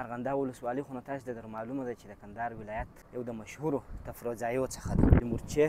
ارغنداب ولسوالۍ خو نو تاسو ته در معلومه ده چې د کندهار ولایت یو د مشهورو تفریح ځایو څخه ده. مورچې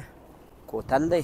کوتل دی،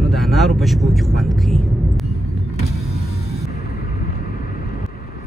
نو د انارو په شپو کې خوند کوي.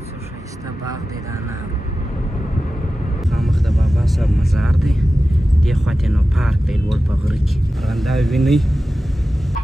څه ښایسته باغ دی د انارو. خامخ د بابا صاحب مزار دی، دې خواته نو پارک دی لوړ په غره کې. ارغنداب وینئ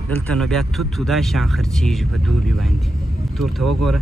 دلته نو بیا توت دا شان خرڅېږي په دوبي باندې. تور ته وګوره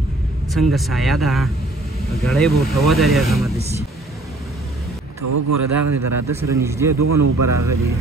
څنګه سایه ده، ګړی به ورته ودرېږم داسې. ته وګوره دغه دی د راده سره نږدې دغونه اوبه راغلي،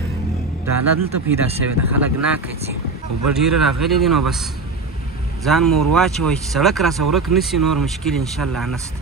ډاله دلته پیدا شوې ده، خلک ناکه ځي. اوبه ډېرې راغلي دي، نو بس ځان مو ور واچوئ چې سړک راسه ورک نه سي، نور مشکل انشاءالله نسته.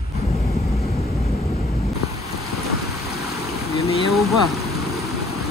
وینې اوبه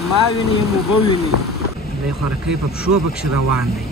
ما وینې یم اوبه وینې. دی خوارکی په پښو پکښې روان دی.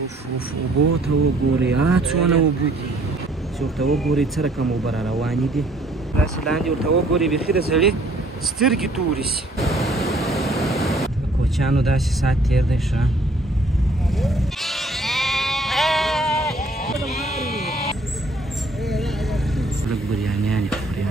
اوف اوف اوبو ته وګورئ، څونه اوبه دي چې ورته وګورئ څه رقم اوبه را روانې دي. داسې لاندې ورته وګورئ بیخي د سړي سترګې تورې شي. د کوچیانو داسې ساعت تېر دی. ښه لږ بریانیانې خوري.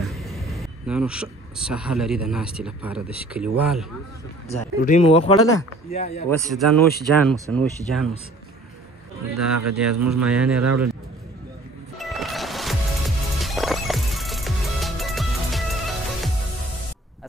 دا نو ښه ساحه لري د ناستې لپاره، داسې کلیوال ځای. ډوډۍ مو وخوړله؟ اوس ځه نوش جان موسه، نوش جان موسه. دا هغه دی زموږ مایان یې راوړل.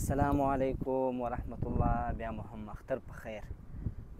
السلام علیکم ورحمت الله. بیا مو هم اختر په خیر.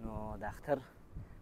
نو د اختر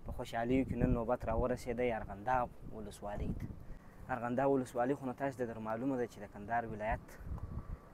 په خوشحالیو کې نن نوبت راورسېدی ارغنداب ولسوالۍ ته. ارغنداب ولسوالۍ خو نو تاسو ته در معلومه ده چې د کندهار ولایت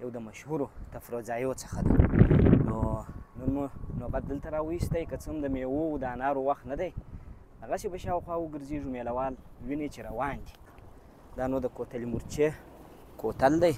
یو د مشهورو تفریح ځایو څخه ده. نو نن مو نوبت دلته راویستی، که څه هم د میوو د انارو وخت نه دی، هغسې به شاوخوا وګرځېږو. میلهوال وینې چې روان دي. دا نو د کوتلې مورچې کوتل دی،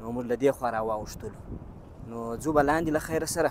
نو موږ له دې خوا راواوښتلو. نو ځو به لاندې له خیره سره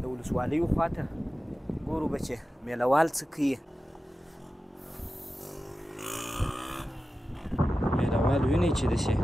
د ولسوالیو خواته ګورو به چې میلهوال څه کوي. میلهوال وینئ چې داسې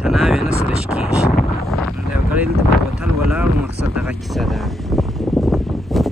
تناو یې نه سره شکېږي. د یو کړی دلته په کوتل ولاړو، مقصد دغه کیسه ده.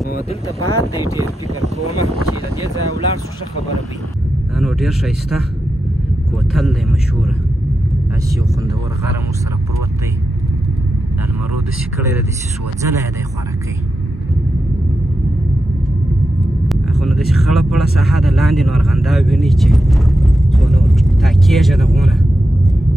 نو دلته باد دی ډېر، فکر کوم چې له دې ځایه ولاړ شو ښه خبره وي. دا نو ډېر ښایسته کوتل دی مشهوره، داسې یو خوندور غرم ورسره پروت دی. دا لمرو داسې کړی دی، داسې سوځلی دی خوارکی. خو نو داسې خړه پړه ساحه ده لاندې، نو ارغنداب وینئ چې څونه تاکېږه دغونه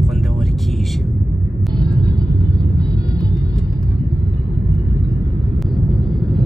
خوندور کېږي.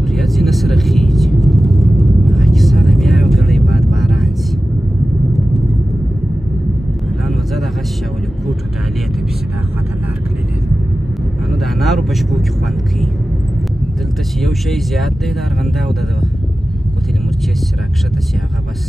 ورېځې نه سره خېږي. هغه کیسه ده، بیا یو ګړی باد باران شي. لا نو ځه دغسې شاولي کوټو ډالې ته پسې دا خواته لار کړلې ده. نو د انارو په شپو کې خوند کوي. دلته چې یو شی زیات دی د ارغنداب د کوتلې مورچې چې راکښته شي، هغه بس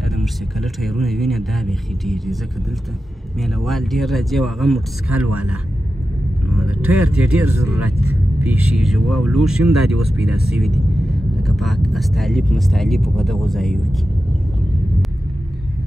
دا د موټرسایکل ټایرونه وینې، دا بیخي ډېر دي، ځکه دلته میلهوال ډېر راځي او هغه موټرسایکل والا، نو د ټایر ته یې ډېر ضرورت پیښېږي. او لوښي هم دا دې اوس پیدا شوي دي، لکه په استالب مستالبو په دغو ځایو کې.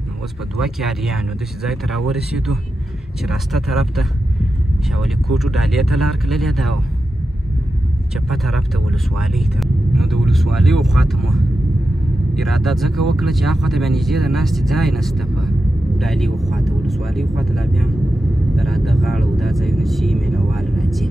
نو اوس په 2 کیاریانو داسې ځای ته راورسېدو چې راسته طرف ته شاولي کوټو ډالې ته لار کړلې ده، او چپه طرف ته ولسوالۍ ته. نو د ولسوالیو خواته مو اراده ځکه وکړه چې هغه خواته بیا نږدې د ناستې ځای نشته، په ډالیو خواته ولسوالیو خواته لا بیا هم د راده غاړه او دا ځایونه چې میلهوال راځي.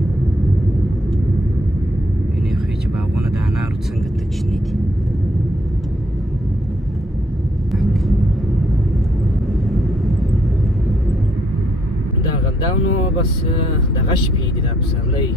وینئ ښایي چې باغونه د انارو څنګه تچنې دي. د ارغنداب نو بس دغه شپې دي، دا پسرلی.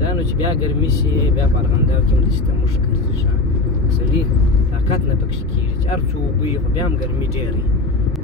دا نو چې بیا ګرمي شي، بیا په ارغنداب کې هم داسې تموش ګرځي. ښه سړي طاقت نه پکښې کېږي چې هر څو اوبه وي، خو بیا هم ګرمي ډېر وي.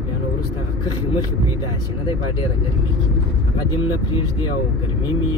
بیا نو وروسته هغه کښې مخې پیدا شي، نه دی په ډېره ګرمي کې، هغه دې هم نه پرېږدي او ګرمي مې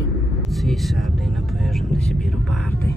څه حساب دی نه پوهېږم، داسې بیروبار دی.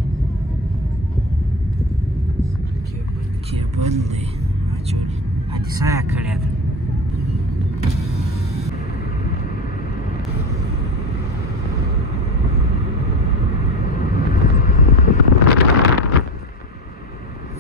کېبل دی اچولي، حادثه یې کړې ده.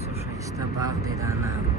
څه ښایسته باغ دی د انارو.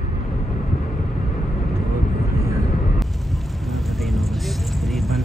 دی نو بس تقریبا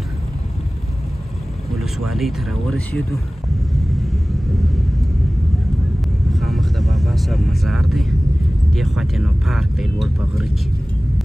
ولسوالۍ ته راورسېدو. خامخ د بابا صاحب مزار دی، دې خواته نو پارک دی لوړ په غره کې.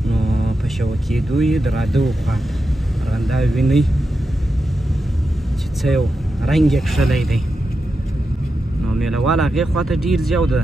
نو په شوه کېدو یې د راده و خواته ارغنداب وینئ څه یو رنګ یې کښلی دی نو میله وال هغې خواته ډېر ځي او د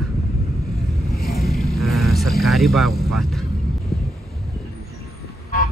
سرکاري باغ خواته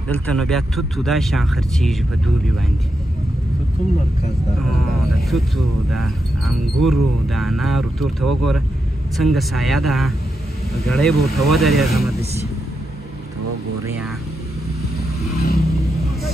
دلته نو بیا توتو دا شان خرڅېږي په دوبي باندې د توتو د انګورو د انارو تور ته وګوره څنګه سایه ده ګړۍ به ورته ودرېږم داسې ته وګورئ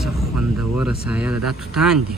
څه خوندوره سایه ده دا توتان دي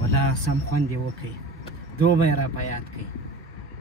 ولا سم خوند یې وکړئ دوبی یې راپه یاد کړئ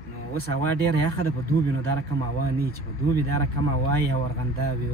نو اوس هوا ډېره یخه ده په دوبي نو دا رقم هوا نه وي چې په دوبي دا رقم هوا وي او ارغنده وي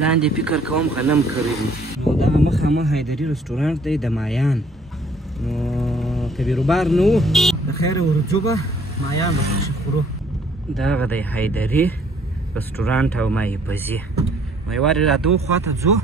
لاندې فکر کوم غنم کري نو دغه مخامخ حیدري رستورانټ دی د مایان نو که بیروبار نه و د خیره ورځو به مایان به پکښې خورو دغه دی حیدري رستورانټ او مایې پزي نو یو وارې را دغو خواته ځو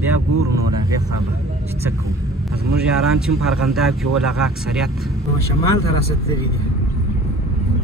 بیا ګورو نو د هغې خوا به چې څه کوو زموږ یاران چې هم په ارغنداب کې ول هغه اکثریت شمال ته راسه تللي دي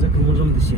ځکه موږ هم داسې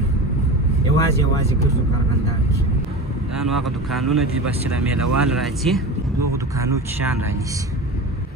یوازې یوازې ګرځو په ارغنداب کې دا نو هغه دوکانونه دي بس چې دا میله وال راځي دغو دوکانو کې شیان رانیسي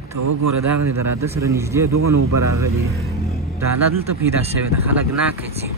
ته وګوره دغه دی د راده سره نږدې دغه نه اوبه راغلي ډاله دلته پیدا شوې ده خلک ناکه ځي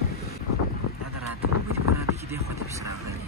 دا د راده اوبه دي په راده کې دې خوا دې پسې راغلي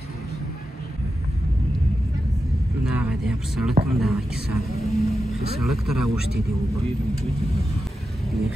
دغه دی پر سړک هم دغه کیسه ده ښه سړک ته راوښتې دي اوبه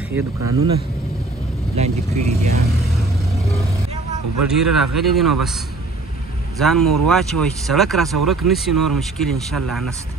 ښې دوکانونه لاندې کړي دي اوبه ډېره راغلي دي نو بس ځان مو ور واچوئ چې سړک راسه ورک نه سي نور مشکل انشاءالله نسته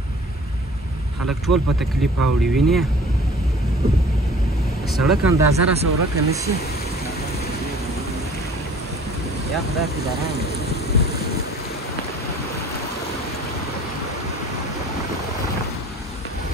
خلک ټول په تکلیف اوړي وینې سړک اندازه راسه ورکه نه سي یا خدای فداران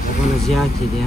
اوبه زیاتې دي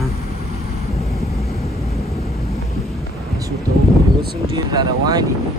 اوس ورته وګورو اوس هم ډېر را روانې دي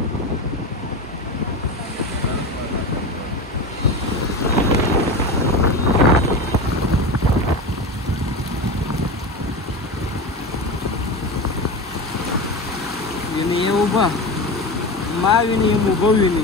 ما ویني یم اوبه ویني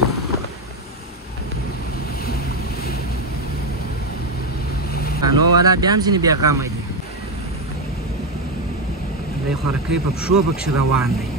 نو والا بیا هم ځینې بېغمه دي دی خوارکۍ په پښو پکښې روان دی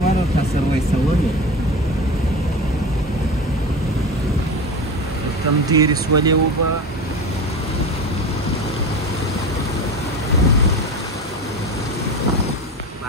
ورته سرویسولو دلته هم ډېرې سولې اوبه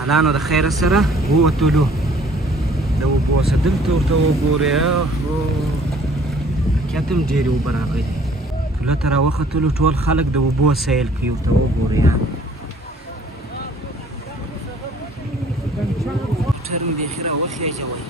بالانو د خیره سره ووتلو د اوبو څه دلته ورته وګورئ حقیقت هم ډېرې اوبه راغلي پوله ته راوختلو ټول خلک د اوبو سیل کوي ورته وګورئ موټر مې بیخي راوخېجوئ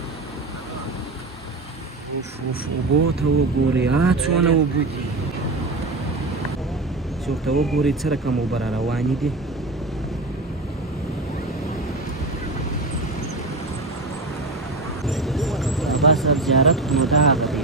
اوبو ته وګورئ څونه اوبه دي چې ورته وګورئ څه رقم اوبه را روانې دي بس اب زیارت کوم دا هغه دی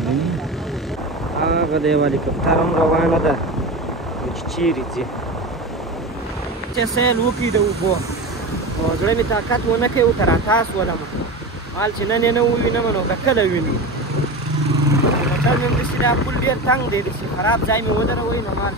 هغه دی هلیکاپټر هم روانه ده چې چیرې ځي چې سیل وکړي د اوبو او زړه مې طاقت ونه کوي ورته راتاس ولم مال چې نن یې نه ووینم نو که کله وینو موټر مې همداسې دا پل ډېر تنګ دی داسې خراب ځای مې ودروئ نو مال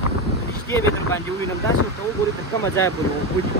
نږدې مې در باندې ووینم داسې ورته وګورئ تر کومه ځایه پورې اوبه دي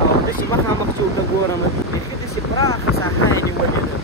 او داسې مخامخ چې ورته ګورم بیخي داسې پراخه ساحه یې نیولې ده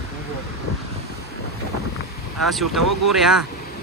هسې ورته وګورئ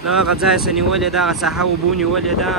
د هغه ځای څه نیولې ده هغه ساحه اوبو نیولې ده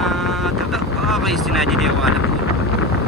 تر هغه استنادي دیواله پورې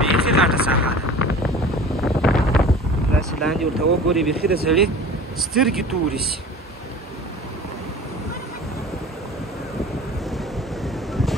بیخي غټه ساحه ده داسې لاندې ورته وګورئ بیخي د سړي سترګې تورې شي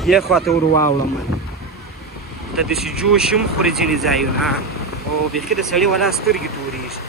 دې خواته ور واوړم ته داسې جوش هم خوري ځینې ځایونه او بیخي د سړي ولا سترګې تورېږي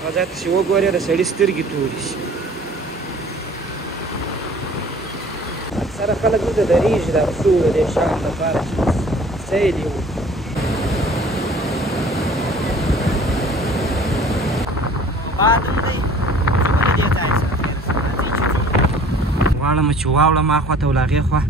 هغه ځای ته چې وګورې د سړي سترګې تورې شي اکثره خلک دلته درېږي د اصول د دې شام لپاره چې سیل یې وکړي باد هم دی څومره دې ځای سره تېر شو راځئ چې ځو غواړم چې واوړم هاخوا ته ول هغې خوا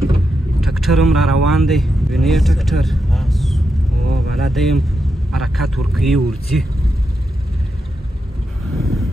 ټکټر هم را روان دی وینې ټکټر او بالا دی هم حرکت ورکوي ورځي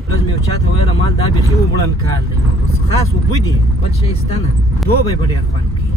لږ مې یو چاته ویله مال دا بیخي وګړن کال دی اوس خاص اوبه دي بل شی شته نه دوبی به ډېر خوند کوي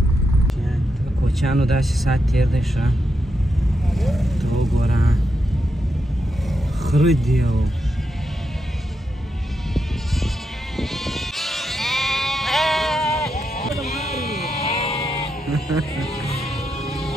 د کوچیانو داسې ساعت تېر دی ښه ته وګوره خره دي او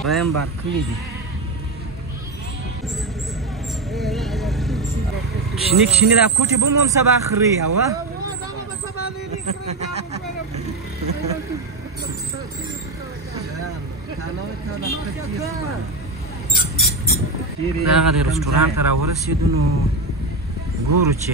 رایم بار کړي دي کښیني کښیني دا کوټې به مو هم سبا خري هوا هغه د رسټورانټ ته راورسېدو نو ګورو چې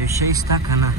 یو شی شته که نه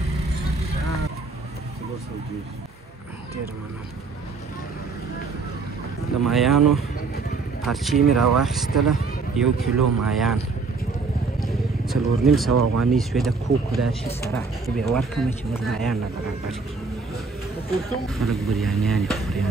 ډېر مننه د مایانو پارچې مې راواخیستله 1 کیلو مایان 4.5 افغانۍ شوې د کوکو دا شي سره بیا ورکړمه چې موږ مایان نه برابر کړي خلک بریانیانې خوري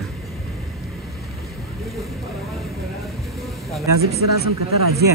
بیا زه پسې راسم که ته راځې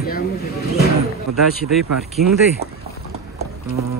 خو دا چې دی پارکینګ دی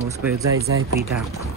اوس به یو ځای پیدا کړو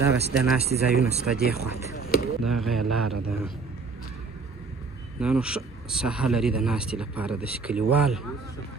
دغسې د ناستې ځایونه شته دې خواته دغه یې لاره ده دا نو ښه ساحه لري د ناستې لپاره داسې کلیوال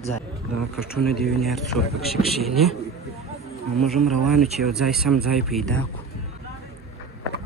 ځای دغه کټونه دې وینې هر څوک پکښې کښېني نو موږ هم روان یو چې یو ځای سم ځای پیدا کړو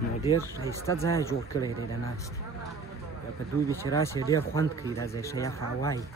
نو ډېر ښایسته ځای جوړ کړی دی د ناستې بیا په دوبي چې راسې ډېر خوند کوي دا ځای ښه یخه هوا وي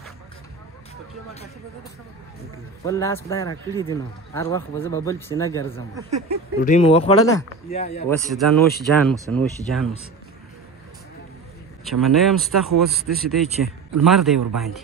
خپل لاس خدای راکړي دي نو هر وخت به زه به بل پسې نه ګرځم ډوډۍ مو وخوړله اوس ځه نوش جان موسه نوش جان موسه چمنی هم شته خو اوس داسې دی چې لمر دی ورباندې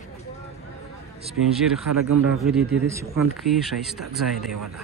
سپین ږیري خلک هم راغلي دي داسې خوند کوي ښایسته ځای دی والله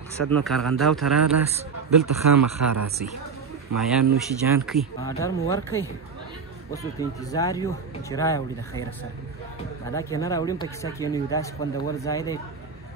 مقصد نو کارغنداو ته راغلاست دلته خامخا راځئ مایان نوشي جان کوي آډر مو ورکوئ اوس ورته انتظار یو چې راوړي د خیره سره بالا کې نه راوړي په کیسه کې نه یو داسې خوندور ځای دی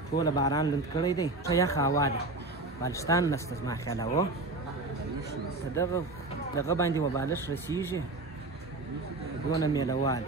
ټوله باران لند کړی دی ښه یخه هوا ده بالشتان نشته زما خیاله و په دغه باندې و بالش رسیږي دونه میلهوال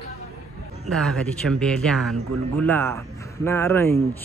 دا هغه دي چمبیلیان ګلګلاب نارنج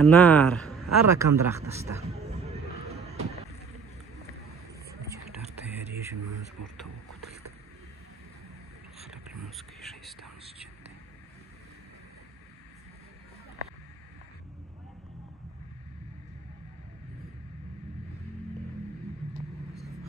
انار هر رقم درخته شته چې ډېر تیارېږي نو موږ ورته وکړو دلته خلک لمونځ کوي ښایسته مسجد دی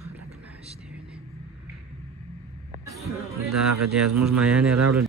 خلک ناست دي وینې دا هغه دی زموږ مایان یې راوړل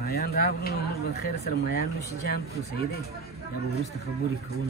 مایان راغلو موږ به خیر سره مایان نوشي جان کړو صحیح دی یا به وروسته خبرې کوو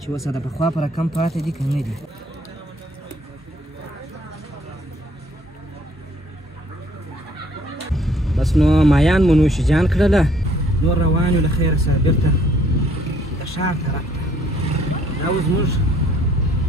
چې اوس د پخوا په رقم پاتې دي که نه دي بس نو مایان مو نوشي جان کړله نور روان یو له خیره سره بېرته د ښار طرف ته دا اوس زموږ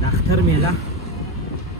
د اختر میله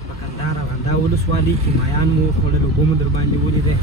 په کندهار ارغنداو ولسوالۍ کې مایان مو وخوړل اوبه مو در باندې ولیدی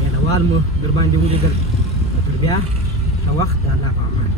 میلهوال مو در باندې ولیدل تر بیا ښه وخت د الله په امان